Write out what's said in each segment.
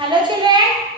Hello children,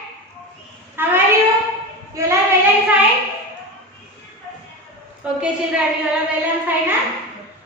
how are you? You all are well and fine? Okay children, you all are well and fine, huh?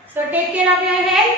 So take care of your health.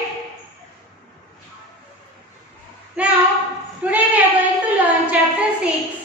Now, today we are going to learn chapter 6,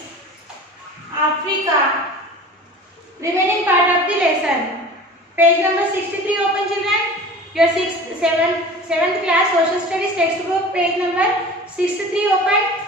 Africa, remaining part of the lesson. Page number 63 open children. Your 7th class social studies textbook, page number 63 open.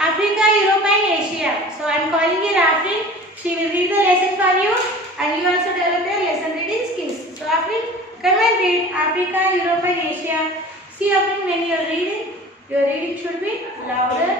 Africa, Europe and Asia. So I am calling here Afrin. She will read the lesson for you and you also develop your lesson reading skills. So Afrin, come and read Africa, Europe and Asia. See Afrin, when you are reading, your reading should be louder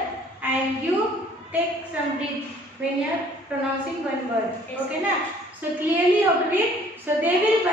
and you take some breath when you are pronouncing one word. Yes. Okay na? So clearly you have to read. So they will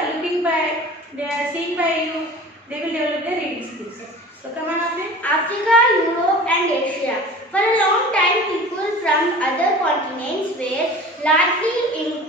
they are seeing by you, they will develop their reading skills. So come on Afrin. Africa, Europe and Asia. For a long time, people from other continents were largely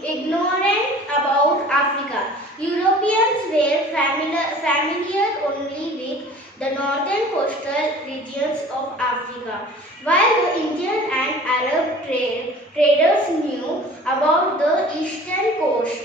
ignorant about Africa. Europeans were familiar only with the northern coastal regions of Africa, while the Indian and Arab traders knew about the eastern coast.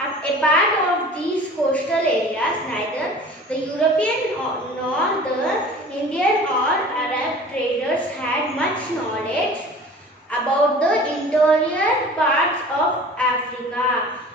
A part of these coastal areas, neither the European nor the Indian or Arab traders had much knowledge about the interior parts of Africa.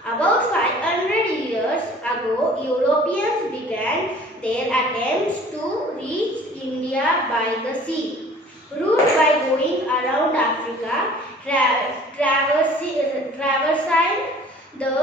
About 500 years ago, Europeans began their attempts to reach India by the sea. Route by going around Africa, traversing the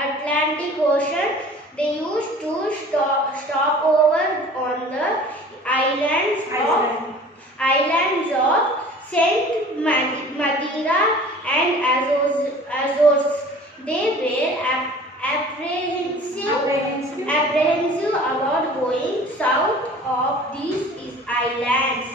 Atlantic Ocean, they used to stop over on the islands of Saint Madeira and Azores. They were apprehensive about going south of these islands.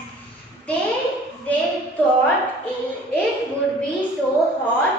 They thought it would be so hot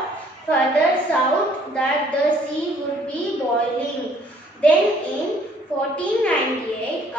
further south that the sea would be boiling. Then in 1498, a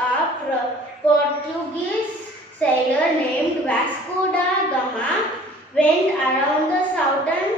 Portuguese sailor named Vasco da Gama went around the southern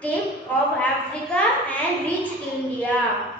tip of Africa and reached India.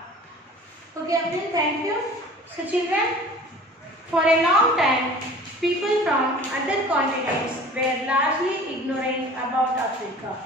Okay, Abdul, thank you. So children, for a long time, people from other continents were largely ignorant about Africa.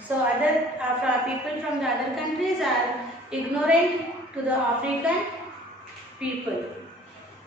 So people from the other countries are ignorant to the African people.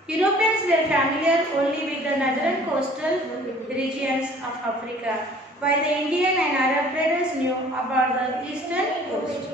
Europeans were familiar only with the northern coastal regions of Africa, while the Indian and Arab traders knew about the eastern coast.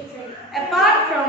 Apart from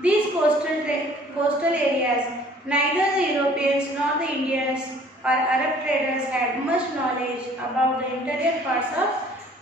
these coastal areas, neither the Europeans nor the Indians or Arab traders had much knowledge about the interior parts of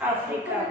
Africa.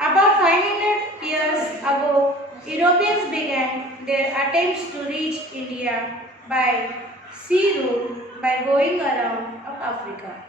About 500 years ago, Europeans began their attempts to reach India by sea route by going around Africa.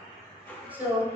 So,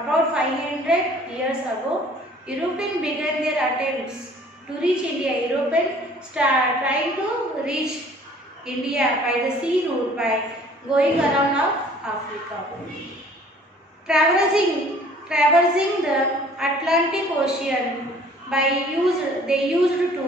about 500 years ago, Europeans began their attempts to reach India. Europeans trying to reach India by the sea route by going around Africa. Traversing the Atlantic Ocean they used to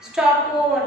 stop over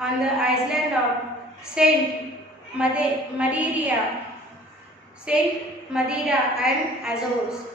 on the island of Saint Madeira and Azores.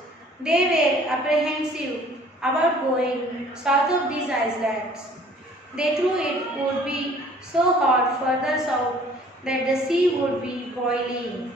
They were apprehensive about going south of these islands. They thought it would be so hot further south that the sea would be boiling.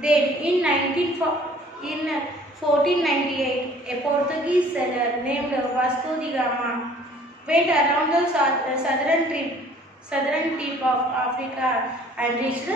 Then in 1498, a Portuguese sailor named Vasco da Gama went around the southern tip of Africa and reached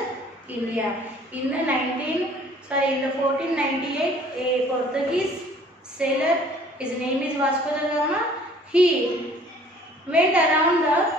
India. In the 1498, a Portuguese sailor, his name is Vasco da Gama, he went around the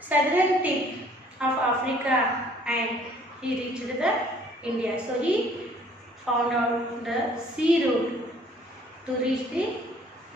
southern tip of Africa and he reached India. So he found out the sea route to reach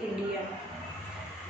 India.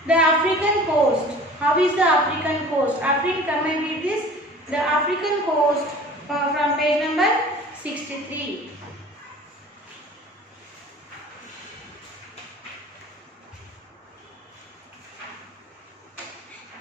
The African coast. How is the African coast? African, come and read this. the African coast from page number 63.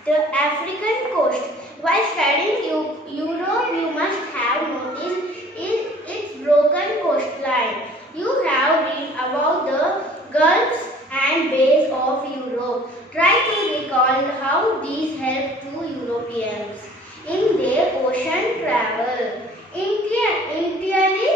The African coast. While studying Europe, you must have noticed its broken coastline. You have read about the gulfs and bays of Europe. Try to recall how these helped to Europeans in their ocean travel. Initially,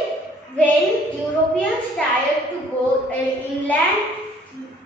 when Europeans tried to go inland,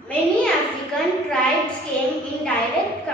many African tribes came in direct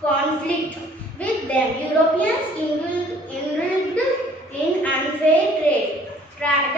conflict with them. Europeans indulged in unfair trade, tried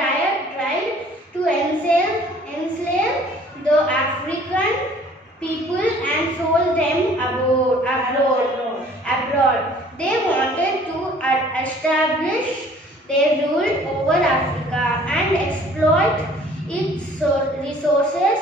to enslave the African people and sold them abroad. They wanted to establish their rule over Africa and exploit its resources.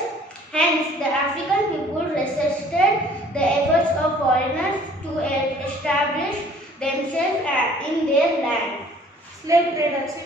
Hence, the African people resisted the efforts of foreigners to establish themselves in their land. Slave trade also.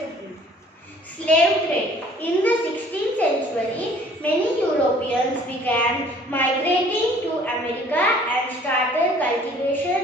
Slave trade. In the 16th century, many Europeans began migrating to America and started cultivation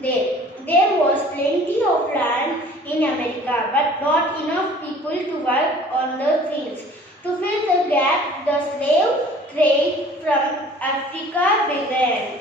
there. There was plenty of land in America, but not enough people to work on the fields. To fill the gap, the slave trade from Africa began.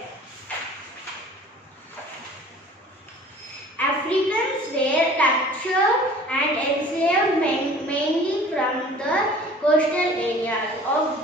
Africans were captured and enslaved mainly from the coastal areas of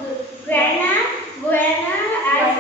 Guyana as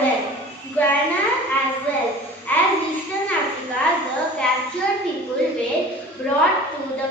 well as Eastern Africa. The captured people were brought to the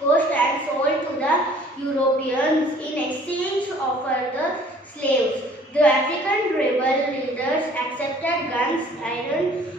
coast and sold to the Europeans in exchange for the slaves. The African rebel leaders accepted guns,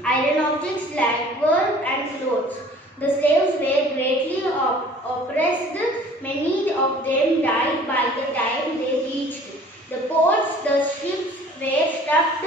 iron objects like fur and clothes. The slaves were greatly oppressed. Many of them died by the time they reached the ports. The ships were stuffed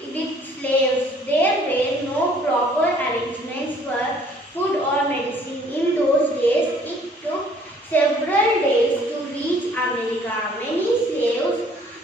with slaves. There were no proper arrangements for food or medicine. In those days, it took several days to reach America. Many slaves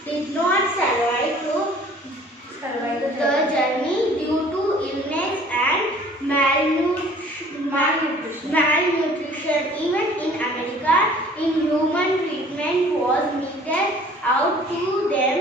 did not survive the journey due to illness and malnutrition. Even in America, inhuman treatment was meted out to them.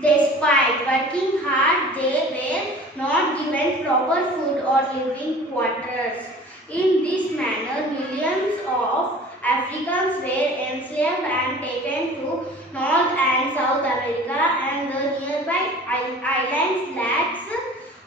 Despite working hard, they were not given proper food or living quarters. In this manner, millions of Africans were enslaved and taken to North and South America and the nearby islands. Lakhs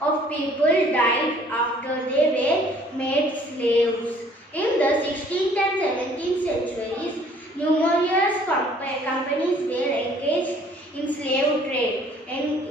of people died after they were made slaves. In the 16th and 17th centuries, numerous companies were engaged in slave trade, and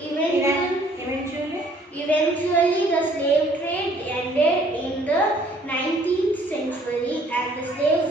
eventually the slave trade ended in the 19th century and the slaves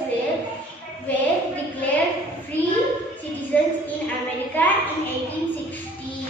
were declared free citizens in America in 1860.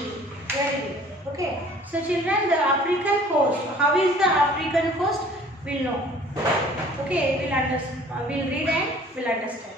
Very good. Okay. So children, the African coast. How is the African coast? We'll know. Okay, we'll understand. We'll read and we'll understand.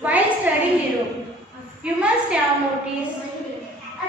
While studying Europe, you must have noticed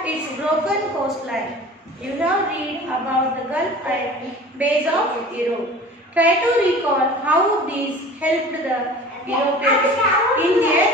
its broken coastline. You have read about the Gulf and bays of Europe. Try to recall how these helped the Europeans in their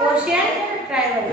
ocean travel.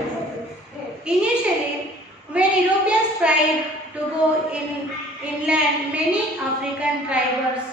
Initially, when Europeans tried to go inland, many African tribes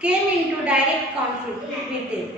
came into direct conflict with them.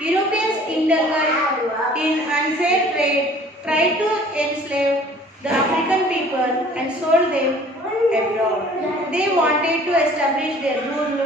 Europeans indulged in unfair trade, tried to enslave the African people and sold them abroad. They wanted to establish their rule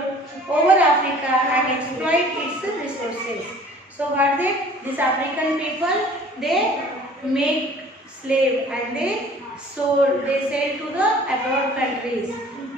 over Africa and exploit its resources. So what these African people, they make slave and they sell to the abroad countries.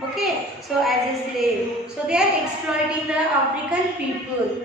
Okay, so as a slave. So they are exploiting the African people.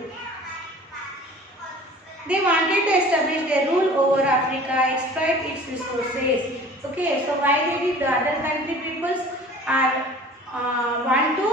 They wanted to establish their rule over Africa, exploit its resources. Okay, so why they did the other country peoples are want to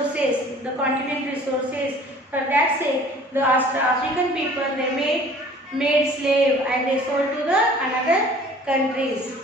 resources, the continent resources. For that sake, the African people they made slave and they sold to the another countries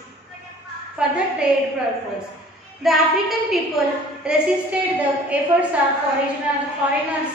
for the trade purpose. The African people resisted the efforts of foreigners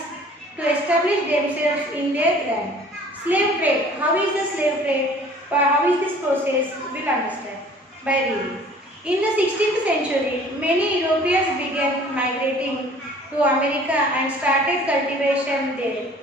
to establish themselves in their land. Slave trade. How is the slave trade? How is this process? We'll understand by reading. In the 16th century, many Europeans began migrating to America and started cultivation there.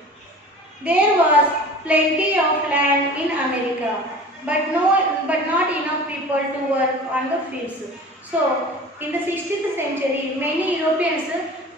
There was plenty of land in America, but not enough people to work on the fields. So, in the 16th century, many Europeans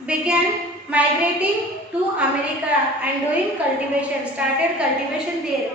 began migrating to America and doing cultivation, started cultivation there.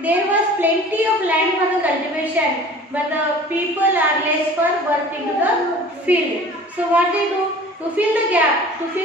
There was plenty of land for the cultivation, but the people are less for work into the field. So what they do? To fill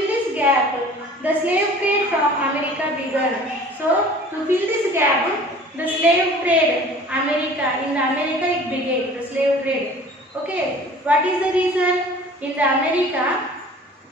this gap, the slave trade from America began. So to fill this gap, the slave trade, in America it began, the slave trade. Okay, what is the reason? In the America,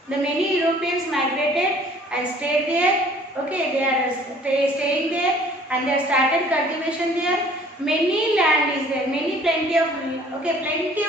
the many Europeans migrated and stayed there. Okay, they are staying there and they started cultivation there. Many land is there, plenty of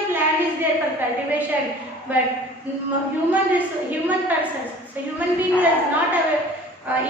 land is there for cultivation, but human persons, so human beings are not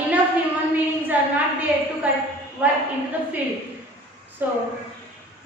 enough human beings are not there to work into the field. So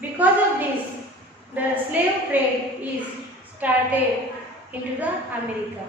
because of this, the slave trade is started into the America.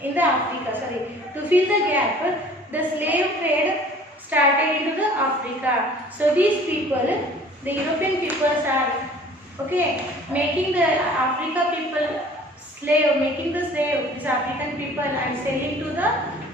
In the Africa, to fill the gap, the slave trade started into the Africa. So these people, the European peoples are making the Africa people slave, making the slave, these African people and selling to the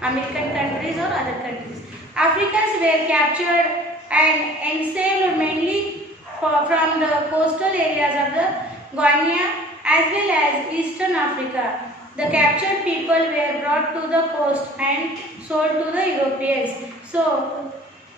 American countries or other countries. Africans were captured and enslaved mainly from the coastal areas of the Guinea as well as Eastern Africa. The captured people were brought to the coast and sold to the Europeans. So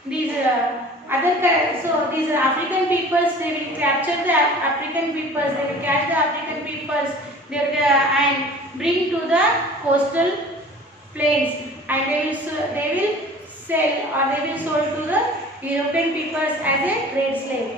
these African peoples, they will capture the African peoples, they will catch the African peoples, and bring to the coastal plains, and they will sell or they will sold to the European peoples as a trade slave.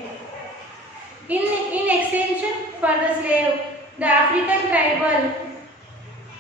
In exchange for the slave, the African tribal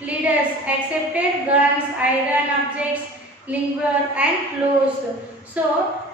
leaders accepted guns, iron objects, lingua and clothes. So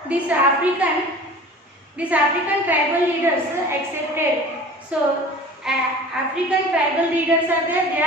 these African tribal leaders accepted. So African tribal leaders are there. They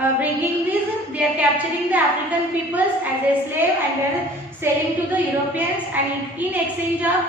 are bringing this. They are capturing the African peoples as a slave and they are selling to the Europeans. And in exchange of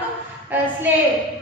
slave,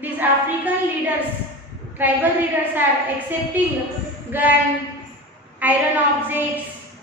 these African leaders, tribal leaders are accepting gun, iron objects,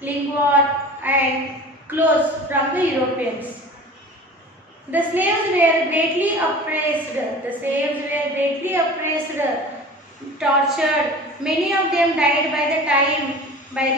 lingua and clothes from the Europeans. The slaves were greatly oppressed. Tortured. Many of them died by the time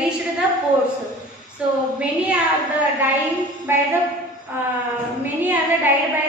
reached the ports. So many are died by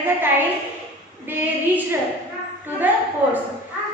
the time they reached to the ports.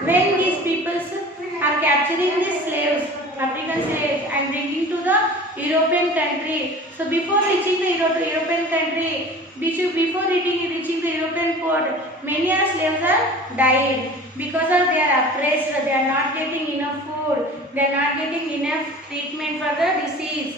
When these peoples are capturing these slaves, African slaves, and bringing to the European country. So before reaching the European country, before reaching the European port, many slaves are died because of they are oppressed. They are not getting enough food. They are not getting enough treatment for the disease.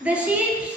The sheep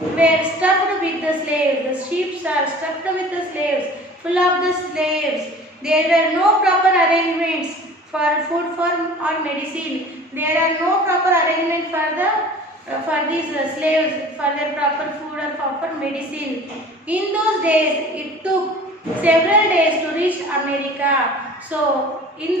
were stuffed with the slaves. The sheep are stuffed with the slaves, full of the slaves. There were no proper arrangements for food or medicine. There are no proper arrangement for these slaves for their proper food or proper medicine. In those days, it took several days to reach America. So in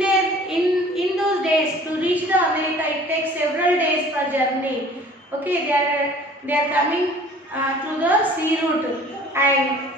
those days to reach the America, it takes several days for journey. Okay, they are coming through the sea route, and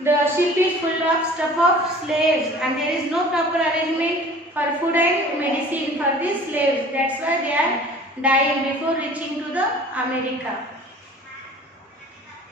the ship is full of stuff of slaves, and there is no proper arrangement for food and medicine for these slaves. That's why they are dying before reaching to the America.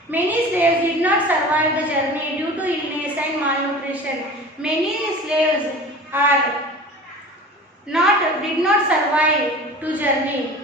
Many slaves did not survive the journey due to illness and malnutrition. Many slaves are did not survive to journey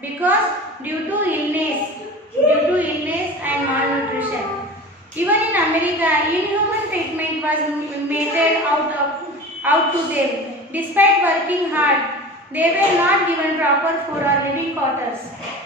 because due to illness and malnutrition. Even in America, inhuman treatment was meted out to them. Despite working hard, they were not given proper food or living quarters.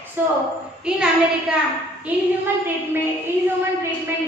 So, in America, inhuman treatment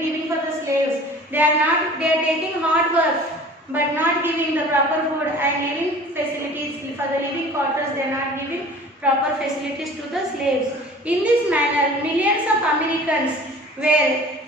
giving for the slaves. They are taking hard work, but not giving the proper food and living facilities for the living quarters. They are not giving proper facilities to the slaves. In this manner, millions of Americans were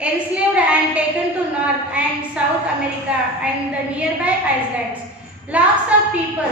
enslaved and taken to North and South America and the nearby islands. Lakhs of people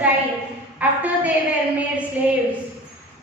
died after they were made slaves.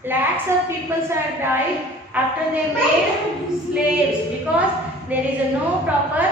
Lakhs of people are died after they made slaves because there is no proper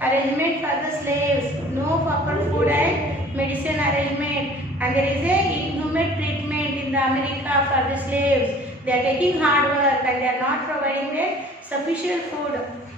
arrangement for the slaves, no proper food and medicine arrangement, and there is a inhuman treatment in the America for the slaves. They are taking hard work and they are not providing them sufficient food,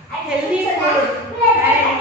healthy food, and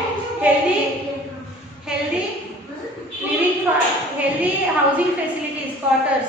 healthy housing facilities, quarters.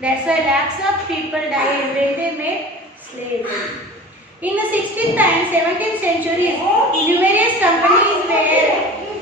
That's why lakhs of people died when they made slaves. In the 16th and 17th centuries, numerous companies were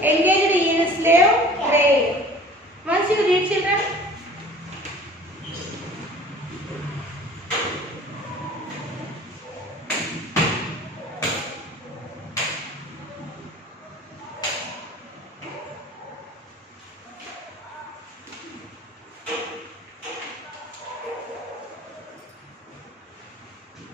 engaged in slave trade. Once you read, children.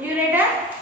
You read that?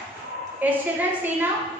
Yes, children, see now.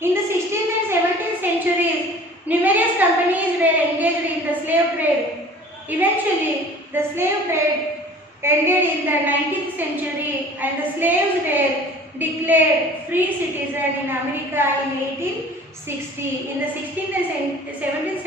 In the 16th and 17th centuries, numerous companies were engaged in the slave trade. Eventually, the slave trade ended in the 19th century and the slaves were declared free citizens in America in 1860. In the 16th and 17th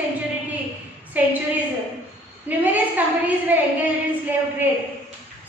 centuries, numerous companies were engaged in slave trade.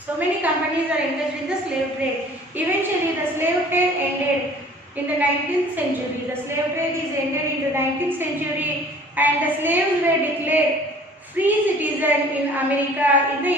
So many companies are engaged in the slave trade. Eventually, the slave trade ended in the 19th century. The slave trade is ended in the 19th century and the slaves were declared free citizens in America in the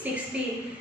1860.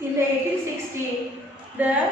In the 1860, the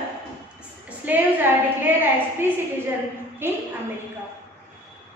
slaves are declared as free citizens in America.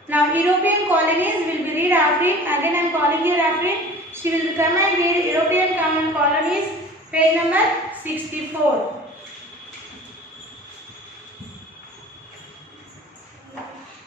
Now, European colonies will be read Afrin. Again, I am calling here Afrin. She will come and read European colonies, page number 64.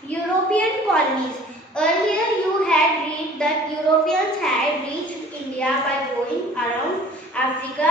European colonies. Earlier you had read that Europeans had reached India by going around Africa.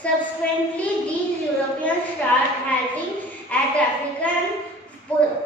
Subsequently, these Europeans started halting at African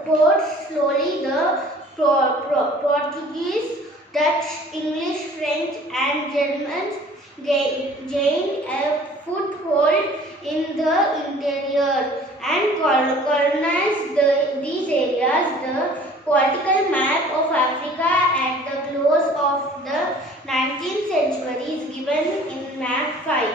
ports. Slowly, the Portuguese, Dutch, English, French and Germans gained a foothold in the interior and colonized these areas. The political map of Africa at the close of the 19th century is given in map 5.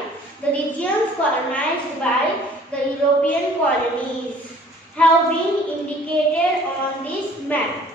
The regions colonized by the European colonies have been indicated on this map.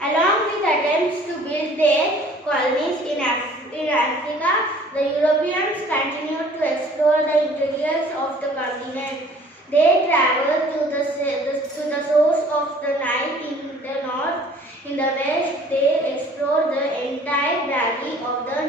Along with attempts to build their colonies in Africa, the Europeans continued to explore the interiors of the continent. They traveled to the source of the Nile in the north. In the west, they explored the entire valley of the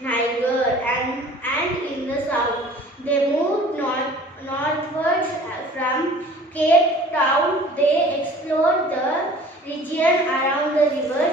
Niger, and in the south, they moved northwards from Cape Town. They explored the region around the river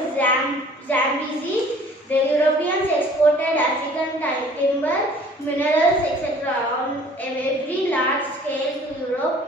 Zambezi. The Europeans exported African timber, minerals, etc. on a very large scale to Europe.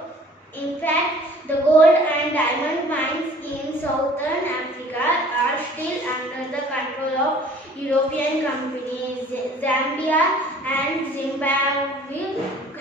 In fact, the gold and diamond mines in southern Africa are still under the control of European companies. Zambia and Zimbabwe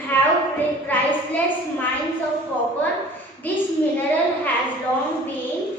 have priceless mines of copper. This mineral has long been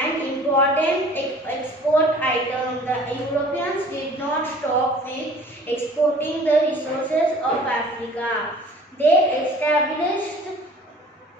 an important export item. The Europeans did not stop with exporting the resources of Africa. They established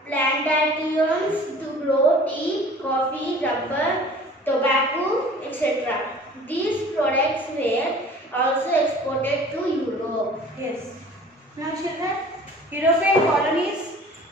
plantations to grow tea, coffee, rubber, tobacco, etc. These products were also exported to Europe. Yes. Now children, European colonies.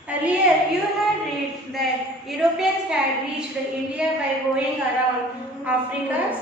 Earlier you had read that Europeans had reached India by going around Africa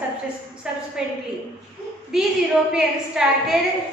subsequently. These Europeans started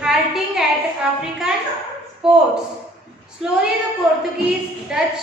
halting at African ports. Slowly the Portuguese, Dutch,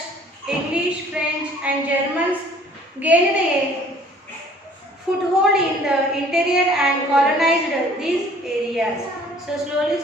English, French and Germans gained a foothold in the interior and colonized these areas. So slowly,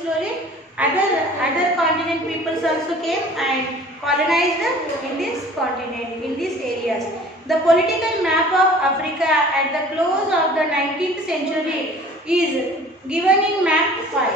other continent peoples also came and colonized in this continent, in these areas. The political map of Africa at the close of the 19th century is given in map 5.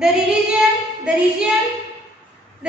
The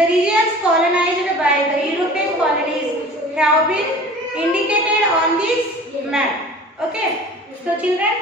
regions colonized by the European colonies have been indicated on this map. Okay. So children,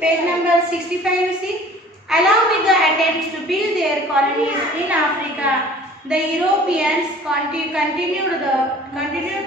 page number 65 you see. Along with the attempts to build their colonies in Africa, the Europeans continued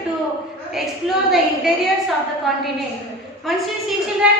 to explore the interiors of the continent. Once you see children,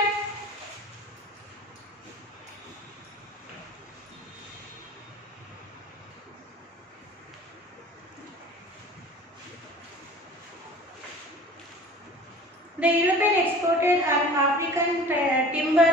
the European exported an African timber,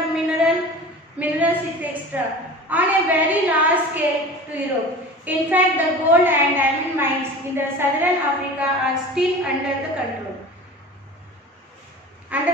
minerals etc. on a very large scale to Europe. In fact, the gold and diamond mines in the southern Africa are still under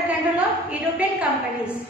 control of European companies.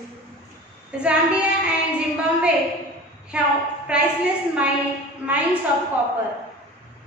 Zambia and Zimbabwe have priceless mines of copper.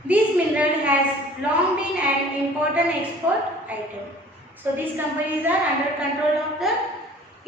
This mineral has long been an important export item. So these companies are under control of the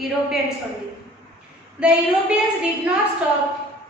Europeans only. The Europeans did not stop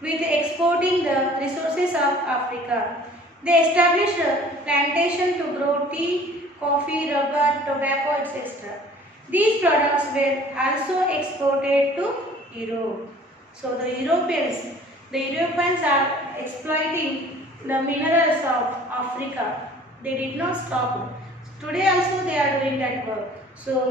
with exporting the resources of Africa. They established a plantation to grow tea, coffee, rubber, tobacco, etc. These products were also exported to Europe. So the Europeans are exploiting the minerals of Africa. They did not stop. Today also they are doing that work. So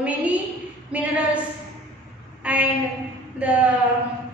many minerals and the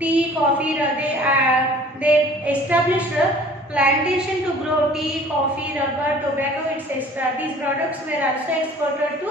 tea, coffee, they established a plantation to grow tea, coffee, rubber, tobacco, etc. These products were also exported to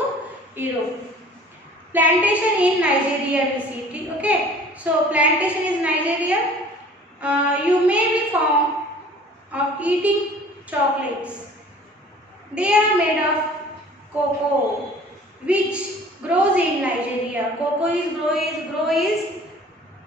Europe. Plantation in Nigeria we see. Okay. So plantation is Nigeria. You may be found of eating chocolates. They are made of cocoa, which grows in Nigeria. Cocoa is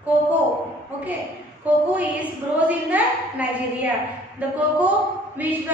cocoa. Okay, cocoa grows in the Nigeria. The cocoa which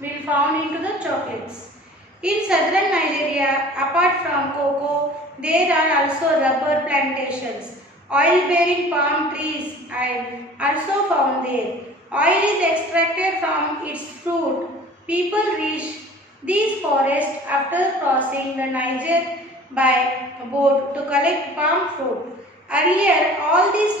will found into the chocolates. In southern Nigeria, apart from cocoa, there are also rubber plantations. Oil-bearing palm trees are also found there. Oil is extracted from its fruit. People reach these forests after crossing the Niger by boat to collect palm fruit. Earlier, all these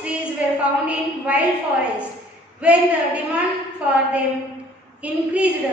trees were found in wild forests. When the demand for them increased,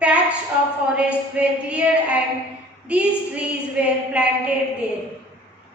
patches of forest were cleared and these trees were planted there.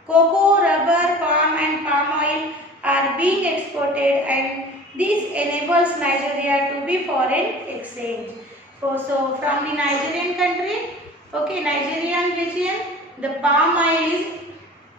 Cocoa, rubber, palm and palm oil are being exported and this enables Nigeria to be foreign exchange. So from the Nigerian country, okay, Nigerian region, the palm oil is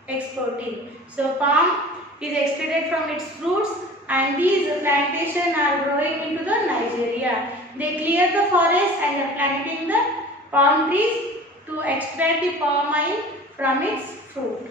exporting. So palm is extracted from its fruits and these plantations are growing into the Nigeria. They clear the forest and are planting the palm trees to extract the palm oil from its fruit.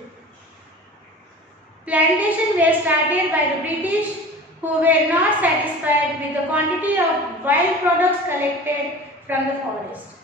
Plantations were started by the British who were not satisfied with the quantity of wild products collected from the forest.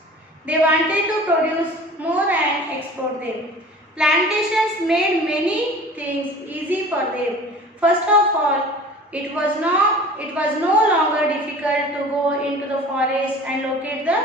They wanted to produce more and export them. Plantations made many things easy for them. First of all, it was no longer difficult to go into the forest and locate the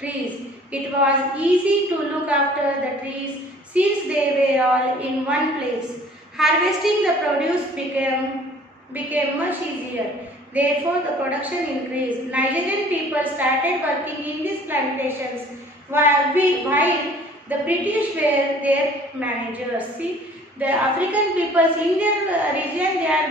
trees. It was easy to look after the trees since they were all in one place. Harvesting the produce became much easier. Therefore, the production increased. Nigerian people started working in these plantations while the British were their managers. See, the African peoples in their region, they are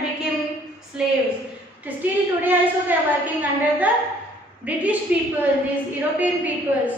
became slaves. Still today also they are working under the British people, these European peoples.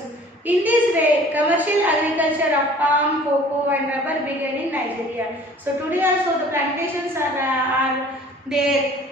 In this way, commercial agriculture of palm, cocoa and rubber began in Nigeria. So today also the plantations are there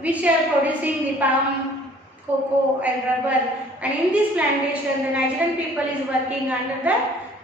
which are producing the palm, cocoa and rubber, and in this plantation the Nigerian people is working under the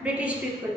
British people.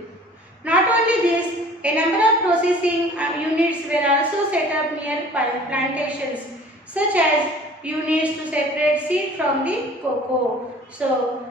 Not only this, a number of processing units were also set up near plantations, such as units to separate seed from the cocoa. So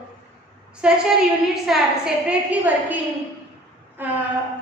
such units are separately working.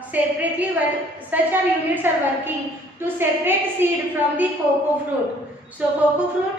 Such units are working to separate seed from the cocoa fruit. So cocoa fruit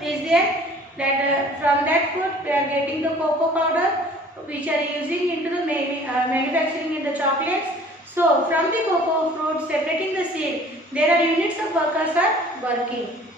is there. That from that fruit we are getting the cocoa powder, which are using into the manufacturing in the chocolates. So from the cocoa fruit separating the seed, there are units of workers are working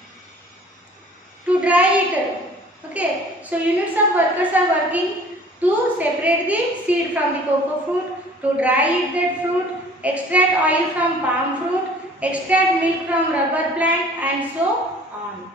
to dry it. Okay, so units of workers are working to separate the seed from the cocoa fruit, to dry it that fruit, extract oil from palm fruit, extract milk from rubber plant, and so on.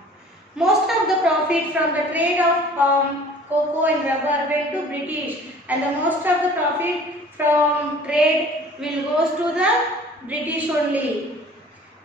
Most of the profit from the trade of palm, cocoa and rubber went to British, and the most of the profit from trade will goes to the British only.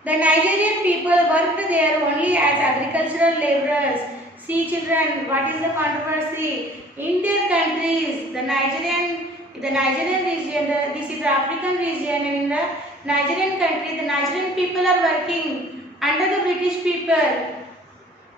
The Nigerian people worked there only as agricultural laborers. See children, what is the controversy? In their countries, the Nigerian region, this is the African region, and in the Nigerian country, the Nigerian people are working under the British people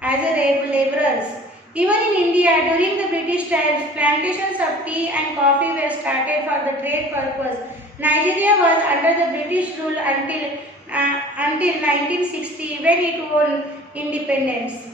as a laborers. Even in India, during the British times, plantations of tea and coffee were started for the trade purpose. Nigeria was under the British rule until 1960, when it won independence.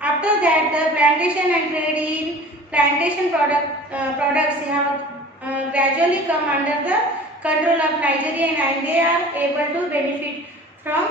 After that, the plantation and trade in plantation products have gradually come under the control of Nigeria, and they are able to benefit from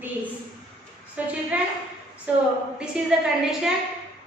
these. So children, so this is the condition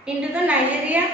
into the Nigeria.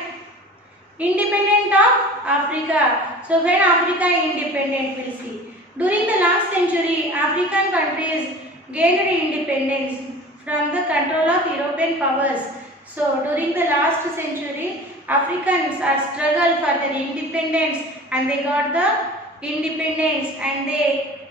Independent of Africa. So when Africa independent, we'll see. During the last century, African countries gained independence from the control of European powers. So during the last century, Africans are struggled for their independence, and they got the independence, and they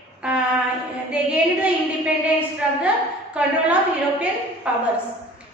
gained the independence from the control of European powers.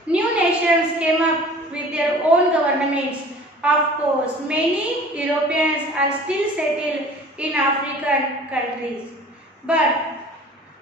New nations came up with their own governments. Of course, many Europeans are still settled in African countries, but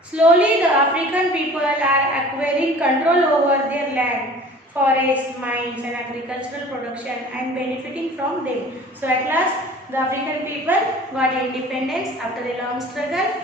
slowly the African people are acquiring control over their land, forests, mines and agricultural production, and benefiting from them. So at last the African people got independence after a long struggle.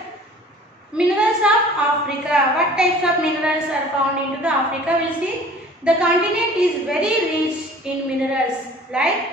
Minerals of Africa. What types of minerals are found into the Africa? We will see. The continent is very rich in minerals like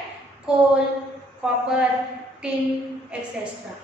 coal, copper, tin, etc.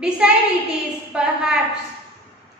Beside, it is perhaps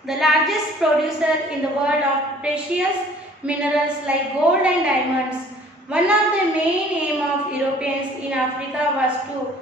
the largest producer in the world of precious minerals like gold and diamonds. One of the main aim of Europeans in Africa was to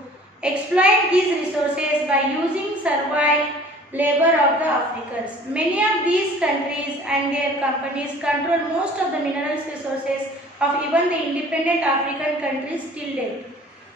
exploit these resources by using servile labor of the Africans. Many of these countries and their companies control most of the minerals resources of even the independent African countries till date.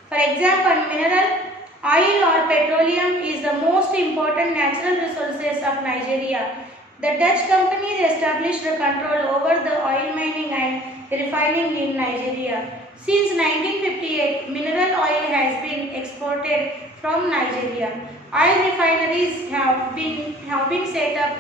For example, mineral oil or petroleum is the most important natural resources of Nigeria. The Dutch companies established the control over the oil mining and refining in Nigeria. Since 1958, mineral oil has been exported from Nigeria. Oil refineries have been set up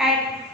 at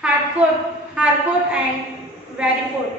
Harcourt and Variport.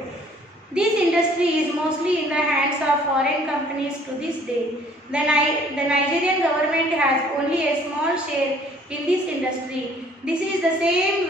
This industry is mostly in the hands of foreign companies to this day. The Nigerian government has only a small share in this industry. This is the same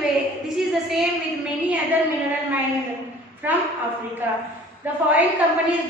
with many other mineral mines from Africa. The foreign companies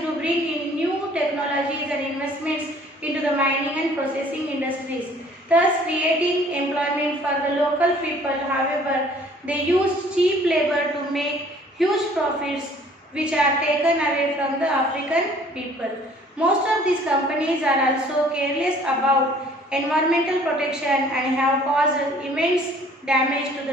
do bring in new technologies and investments into the mining and processing industries. thus creating employment for the local people. However, they use cheap labor to make huge profits which are taken away from the African people. Most of these companies are also careless about environmental protection and have caused immense damage to the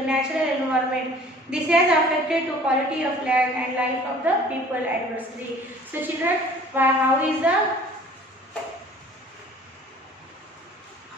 natural environment. This has affected the quality of land and life of the people adversely. So children, how is the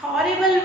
horrible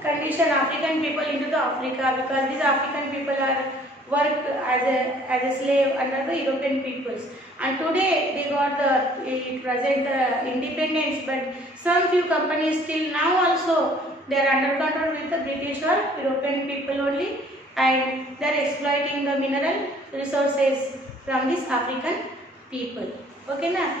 condition African people into the Africa, because these African people are work as a slave under the European peoples, and today they got the present independence, but some few companies still now also they are under control with the British or European people only, and they are exploiting the mineral resources from these African people. Okay na?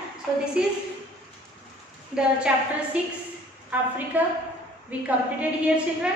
So this is the chapter 6 Africa we completed here, children.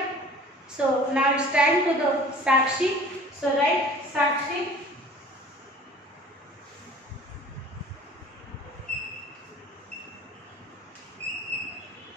So now it's time to the Sakshi. So write Sakshi.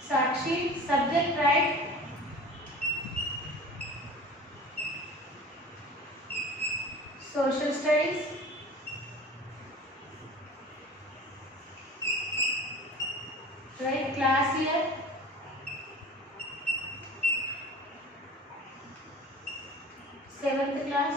Sakshi, subject write social studies. Right, class year. Seventh class.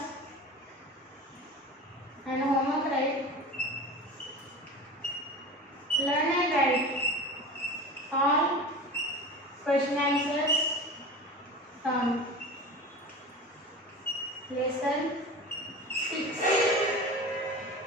And homework write. Learn and write all question answers from lesson 6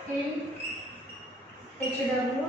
in HW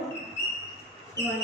15.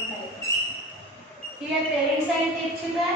Here parents sign take children,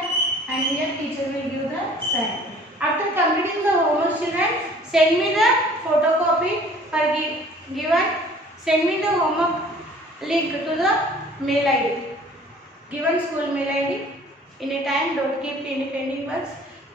and here teacher will give the sign. After completing the homework, children, send me the photocopy for given. Send me the homework link to the mail ID. Given school mail ID. In a time, don't keep any pending works.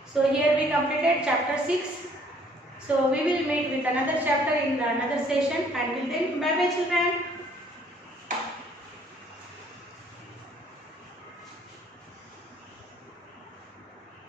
So here we completed chapter 6. So we will meet with another chapter in the another session. Until then, bye bye children.